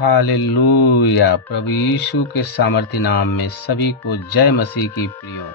Hallelujah. प्रभु यीशु के सामर्थ्य नाम में सभी को जय मसीह की प्रियो।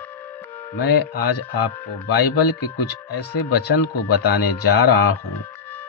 मैं आज आपको बाइबल के कुछ ऐसे वचन को बताने जा रहा हूँ।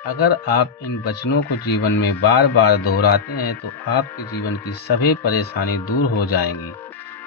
अगर आप इन वचनों को जीवन में बार बार दोहराते हैं तो आपके जीवन की सभी परेशानी दूर हो जाएंगी।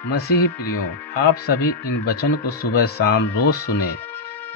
मसीही प्रियो, आप सभी इन वचन को सुबह शाम रोज सुने।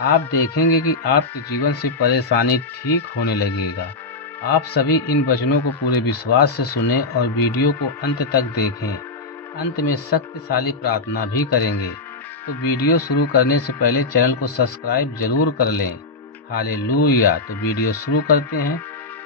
आप देखेंगे कि आपके जीवन से परेशानी ठीक होने लगेगा। आप सभी इन वचनों को पूरे विश्वास से सुने और वीडियो को अंत तक देखें। अंत में शक्तिशाली प्रार्थना भी करेंगे। तो वीडियो शुरू करने से पहले चैनल को सब्सक्राइब जरूर कर लें। हालेलुया। तो वीडियो शुरू करते हैं।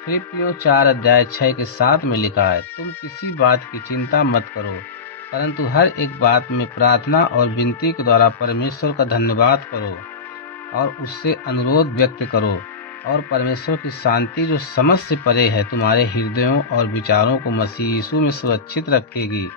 फिलिप्पियों 4:6 के 7 में लिखा है, तुम किसी बात की चिंता मत करो, परंतु हर एक बात में प्रार्थना और विनती के द्वारा परमेश्वर का धन्यवाद करो और उससे अनुरोध व्यक्त करो, और परमेश्वर की शांति जो समझ से परे है तुम्हारे हृदयों और विचारों को मसीह यीशु में सुरक्षित रखेगी।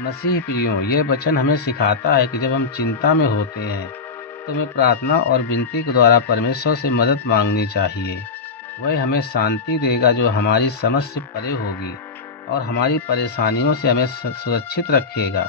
मसीह प्रियो, यह वचन हमें सिखाता है कि जब हम चिंता में होते हैं तो हमें प्रार्थना और विनती के द्वारा परमेश्वर से मदद मांगनी चाहिए। वह हमें शांति देगा जो हमारी समझ से परे होगी और हमारी परेशानियों से हमें सुरक्षित रखेगा।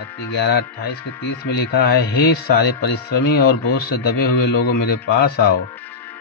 मत्ती 11:28 के 30 में लिखा है, हे सारे परिश्रमी और बोझ से दबे हुए लोगों, मेरे पास आओ,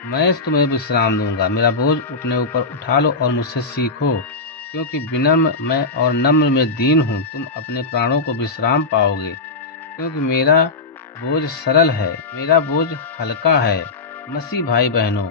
मैं तुम्हें विश्राम दूंगा। मेरा बोझ अपने ऊपर उठा लो और मुझसे सीखो, क्योंकि विनम्र मैं और नम्र में दीन हूँ। तुम अपने प्राणों को विश्राम पाओगे, क्योंकि मेरा बोझ सरल है, मेरा बोझ हल्का है। मसीह भाई बहनों,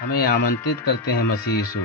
हमें आमंत्रित करते हैं मसीह यीशु,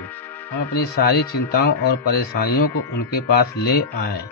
हम अपनी सारी चिंताओं और परेशानियों को उनके पास ले आएं।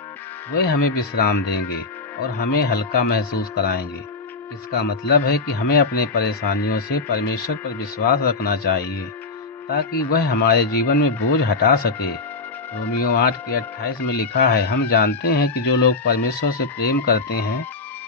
वे हमें विश्राम देंगे और हमें हल्का महसूस कराएंगे। इसका मतलब है कि हमें अपने परेशानियों से परमेश्वर पर विश्वास रखना चाहिए ताकि वह हमारे जीवन में बोझ हटा सके। रोमियो 8:28 में लिखा है, हम जानते हैं कि जो लोग परमेश्वर से प्रेम करते हैं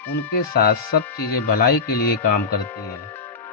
उनके साथ सब चीज़ें भलाई के लिए काम करती हैं,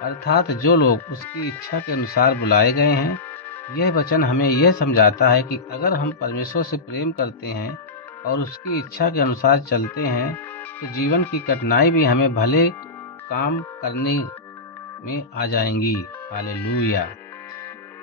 अर्थात जो लोग उसकी इच्छा के अनुसार बुलाए गए हैं। यह वचन हमें यह समझाता है कि अगर हम परमेश्वर से प्रेम करते हैं और उसकी इच्छा के अनुसार चलते हैं तो जीवन की कठिनाई भी हमें भले काम करने में आ जाएंगी। हालेलुया।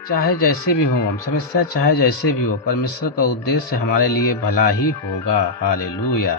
चाहे जैसे भी हो, समस्या चाहे जैसे भी हो, परमेश्वर का उद्देश्य हमारे लिए भला ही होगा। हालेलुया।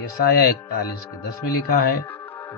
यशायाह 41:10 में लिखा है,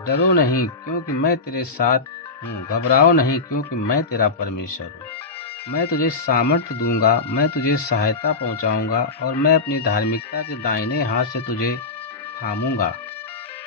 डरो नहीं क्योंकि मैं तेरे साथ हूँ, घबराओ नहीं क्योंकि मैं तेरा परमेश्वर हूँ। मैं तुझे सामर्थ्य दूंगा, मैं तुझे सहायता पहुँचाऊंगा और मैं अपनी धार्मिकता के दाहिने हाथ से तुझे थामूंगा।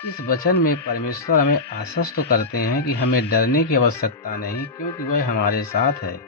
इस वचन में परमेश्वर हमें आश्वस्त तो करते हैं कि हमें डरने की आवश्यकता नहीं, क्योंकि वह हमारे साथ है।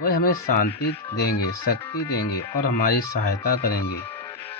वह हमें शांति देंगे, शक्ति देंगे और हमारी सहायता करेंगे,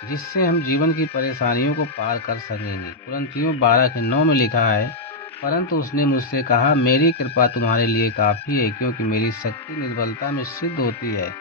जिससे हम जीवन की परेशानियों को पार कर सकेंगे। कुरिन्थियों 12:9 में लिखा है, परंतु उसने मुझसे कहा, मेरी कृपा तुम्हारे लिए काफ़ी है, क्योंकि मेरी शक्ति निर्बलता में सिद्ध होती है।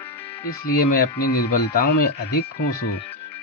इसलिए मैं अपनी निर्बलताओं में अधिक खुश हूँ,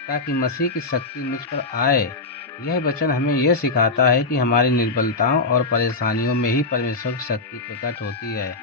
ताकि मसीह की शक्ति मुझ पर आए। यह वचन हमें यह सिखाता है कि हमारी निर्बलताओं और परेशानियों में ही परमेश्वर की शक्ति प्रकट होती है।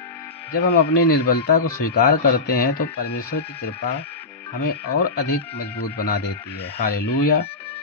जब हम अपनी निर्बलता को स्वीकार करते हैं तो परमेश्वर की कृपा हमें और अधिक मजबूत बना देती है। हालेलुया।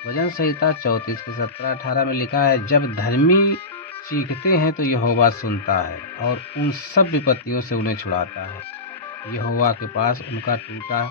भजन संहिता 34:17-18 में लिखा है, जब धर्मी चीखते हैं तो यहोवा सुनता है और उन सब विपत्तियों से उन्हें छुड़ाता है। यहोवा के पास उनका टूटा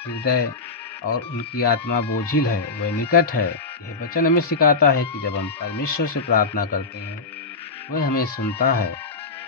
हृदय और उनकी आत्मा बोझिल है, वह निकट है। यह वचन हमें सिखाता है कि जब हम परमेश्वर से प्रार्थना करते हैं वह हमें सुनता है,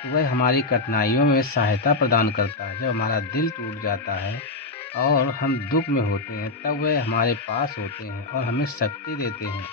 तो वह हमारी कठिनाइयों में सहायता प्रदान करता है। जब हमारा दिल टूट जाता है और हम दुख में होते हैं तब वह हमारे पास होते हैं और हमें शक्ति देते हैं।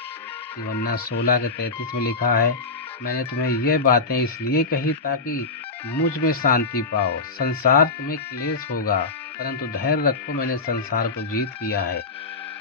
यूहन्ना 16:33 में लिखा है, मैंने तुम्हें यह बातें इसलिए कही ताकि मुझ में शांति पाओ। संसार तुम्हें क्लेश होगा, परंतु धैर्य रखो, मैंने संसार को जीत लिया है।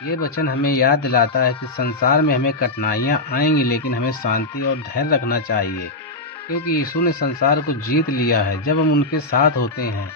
ये वचन हमें याद दिलाता है कि संसार में हमें कठिनाइयाँ आएंगी, लेकिन हमें शांति और धैर्य रखना चाहिए, क्योंकि यीशु ने संसार को जीत लिया है। जब हम उनके साथ होते हैं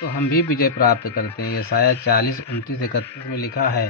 तो हम भी विजय प्राप्त करते हैं। यशायाह 40:29-31 में लिखा है,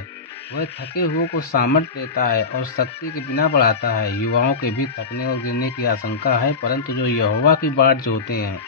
वह थके हुओं को सामर्थ्य देता है और शक्ति के बिना बढ़ाता है। युवाओं के भी थकने और गिरने की आशंका है, परंतु जो यहोवा की बाट जोहते हैं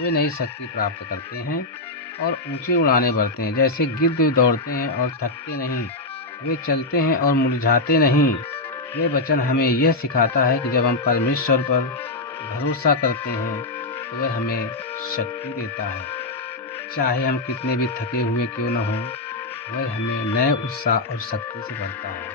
वे नई शक्ति प्राप्त करते हैं और ऊंची उड़ानें भरते हैं। जैसे गिद्ध दौड़ते हैं और थकते नहीं, वे चलते हैं और मुरझाते नहीं। यह वचन हमें यह सिखाता है कि जब हम परमेश्वर पर भरोसा करते हैं तो वह हमें शक्ति देता है, चाहे हम कितने भी थके हुए क्यों न हों। वह हमें नए उत्साह और शक्ति से भरता है,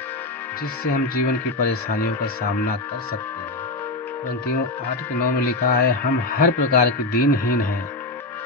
जिससे हम जीवन की परेशानियों का सामना कर सकते हैं। कुरिन्थियों 8:9 में लिखा है, हम हर प्रकार के दीनहीन हैं,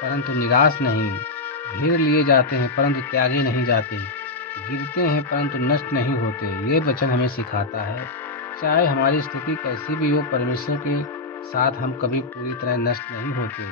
परंतु निराश नहीं, घेर लिए जाते हैं परंतु त्यागे नहीं जाते, गिरते हैं परंतु नष्ट नहीं होते। ये वचन हमें सिखाता है, चाहे हमारी स्थिति कैसी भी हो, परमेश्वर के साथ हम कभी पूरी तरह नष्ट नहीं होते।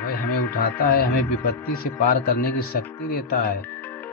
वह हमें उठाता है, हमें विपत्ति से पार करने की शक्ति देता है।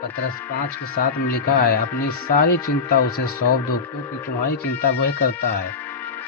पतरस 5:7 में लिखा है, अपनी सारी चिंता उसे सौंप दो, क्योंकि तुम्हारी चिंता वह करता है।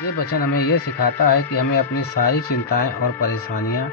ये वचन हमें यह सिखाता है कि हमें अपनी सारी चिंताएं और परेशानियां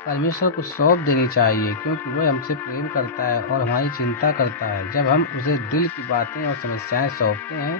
परमेश्वर को सौंप देनी चाहिए, क्योंकि वह हमसे प्रेम करता है और हमारी चिंता करता है। जब हम उसे दिल की बातें और समस्याएं सौंपते हैं,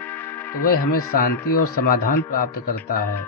तो वह हमें शांति और समाधान प्राप्त करता है।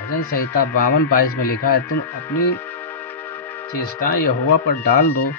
भजन संहिता 52:22 में लिखा है, तुम अपनी चेष्टाएं यहोवा पर डाल दो,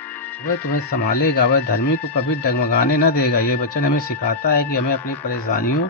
वह तुम्हें संभालेगा, वह धर्मी को कभी डगमगाने न देगा। ये वचन हमें सिखाता है कि हमें अपनी परेशानियों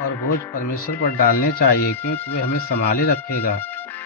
और बोझ परमेश्वर पर डालने चाहिए, क्योंकि वह हमें संभाले रखेगा।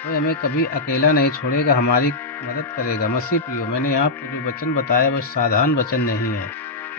वह हमें कभी अकेला नहीं छोड़ेगा, हमारी मदद करेगा। मसीह प्रियो, मैंने आपको जो वचन बताया वह साधारण वचन नहीं है।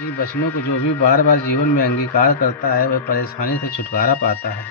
इन वचनों को जो भी बार बार जीवन में अंगीकार करता है, वह परेशानी से छुटकारा पाता है।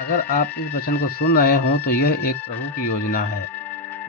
अगर आप इस वचन को सुन रहे हों, तो यह एक प्रभु की योजना है।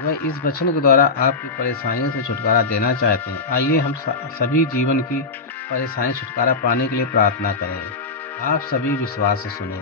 वह इस वचन के द्वारा आपकी परेशानियों से छुटकारा देना चाहते हैं। आइए हम सभी जीवन की परेशानी छुटकारा पाने के लिए प्रार्थना करें। आप सभी विश्वास से सुने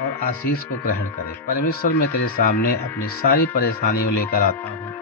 और आशीष को ग्रहण करें। परमेश्वर, मैं तेरे सामने अपनी सारी परेशानियों लेकर आता हूँ।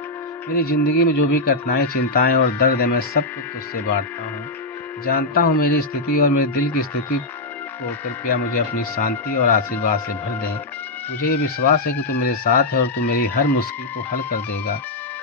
मेरी ज़िंदगी में जो भी कठिनाई, चिंताएं और दर्द है, मैं सब कुछ तुझसे बांटता हूँ। जानता हूँ मेरी स्थिति और मेरे दिल की स्थिति को, कृपया मुझे अपनी शांति और आशीर्वाद से भर दें। मुझे ये विश्वास है कि तू मेरे साथ है और तू मेरी हर मुश्किल को हल कर देगा।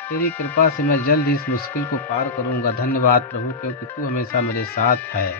तेरी कृपा से मैं जल्द ही इस मुश्किल को पार करूंगा। धन्यवाद प्रभु, क्योंकि तू हमेशा मेरे साथ है।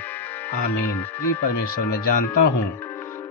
आमीन। प्रिय परमेश्वर, मैं जानता हूँ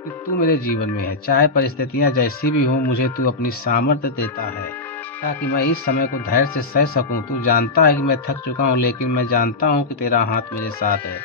कि तू मेरे जीवन में है। चाहे परिस्थितियाँ जैसी भी हों, मुझे तू अपनी सामर्थ्य देता है, ताकि मैं इस समय को धैर्य से सह सकूं। तू जानता है कि मैं थक चुका हूं, लेकिन मैं जानता हूं कि तेरा हाथ मेरे साथ है।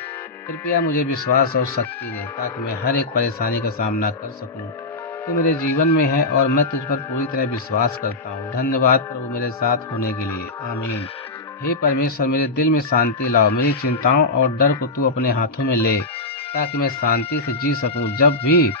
कृपया मुझे विश्वास और शक्ति दे, ताकि मैं हर एक परेशानी का सामना कर सकूं। तू मेरे जीवन में है और मैं तुझ पर पूरी तरह विश्वास करता हूँ। धन्यवाद प्रभु, मेरे साथ होने के लिए। आमीन। हे परमेश्वर, मेरे दिल में शांति लाओ। मेरी चिंताओं और डर को तू अपने हाथों में ले, ताकि मैं शांति से जी सकूं। जब भी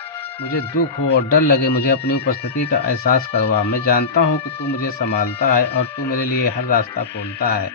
मुझे दुख हो और डर लगे, मुझे अपनी उपस्थिति का एहसास करवा। मैं जानता हूँ कि तू मुझे संभालता है और तू मेरे लिए हर रास्ता खोलता है।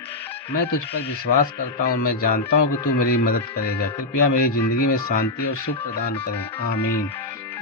मैं तुझ पर विश्वास करता हूँ। मैं जानता हूँ कि तू मेरी मदद करेगा। कृपया मेरी ज़िंदगी में शांति और सुख प्रदान करें। आमीन।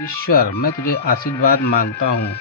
ईश्वर, मैं तुझे आशीर्वाद मांगता हूँ,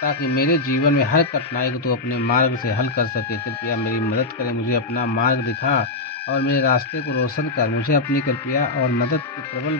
ताकि मेरे जीवन में हर कठिनाई को तू अपने मार्ग से हल कर सके। कृपया मेरी मदद करें, मुझे अपना मार्ग दिखा और मेरे रास्ते को रोशन कर। मुझे अपनी कृपया और मदद की प्रबल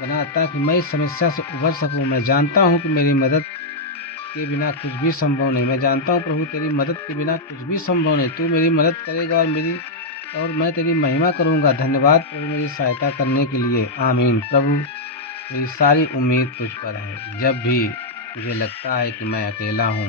बना, ताकि मैं इस समस्या से उबर सकूं। मैं जानता हूं कि मेरी मदद के बिना कुछ भी संभव नहीं। मैं जानता हूं प्रभु, तेरी मदद के बिना कुछ भी संभव नहीं। तू मेरी मदद करेगा और मैं तेरी महिमा करूंगा। धन्यवाद प्रभु, मेरी सहायता करने के लिए। आमीन। प्रभु, मेरी सारी उम्मीद तुझ पर है। जब भी मुझे लगता है कि मैं अकेला हूँ,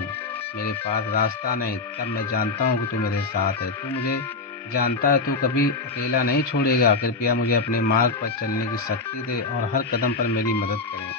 मेरे पास रास्ता नहीं, तब मैं जानता हूँ कि तू मेरे साथ है। तू मुझे जानता है, तू कभी अकेला नहीं छोड़ेगा। कृपया मुझे अपने मार्ग पर चलने की शक्ति दे और हर कदम पर मेरी मदद करे।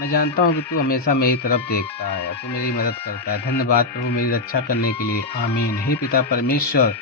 मैं जानता हूँ कि तू हमेशा मेरी तरफ देखता है और तू मेरी मदद करता है। धन्यवाद प्रभु, मेरी रक्षा करने के लिए। आमीन। हे पिता परमेश्वर,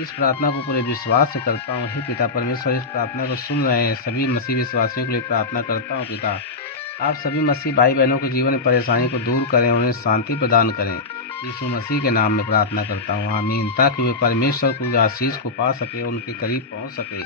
इस प्रार्थना को पूरे विश्वास से करता हूँ। हे पिता परमेश्वर, इस प्रार्थना को सुन रहे हैं सभी मसीह विश्वासियों के लिए प्रार्थना करता हूँ। पिता, आप सभी मसीह भाई बहनों के जीवन में परेशानी को दूर करें, उन्हें शांति प्रदान करें। यीशु मसीह के नाम में प्रार्थना करता हूँ। आमीन। ताकि वे परमेश्वर की आशीष को पा सके, उनके करीब पहुँच सके।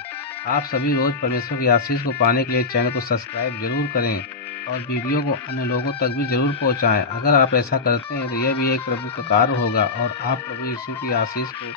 आप सभी रोज परमेश्वर की आशीष को पाने के लिए चैनल को सब्सक्राइब जरूर करें और वीडियो को अन्य लोगों तक भी जरूर पहुँचाएं। अगर आप ऐसा करते हैं, तो यह भी एक प्रभु का कार्य होगा और आप प्रभु यीशु की आशीष को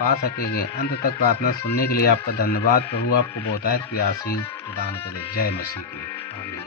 पा सकेंगे। अंत तक प्रार्थना सुनने के लिए आपका धन्यवाद। प्रभु आपको बहुतायत की आशीष प्रदान करे। जय मसीह की। आमीन।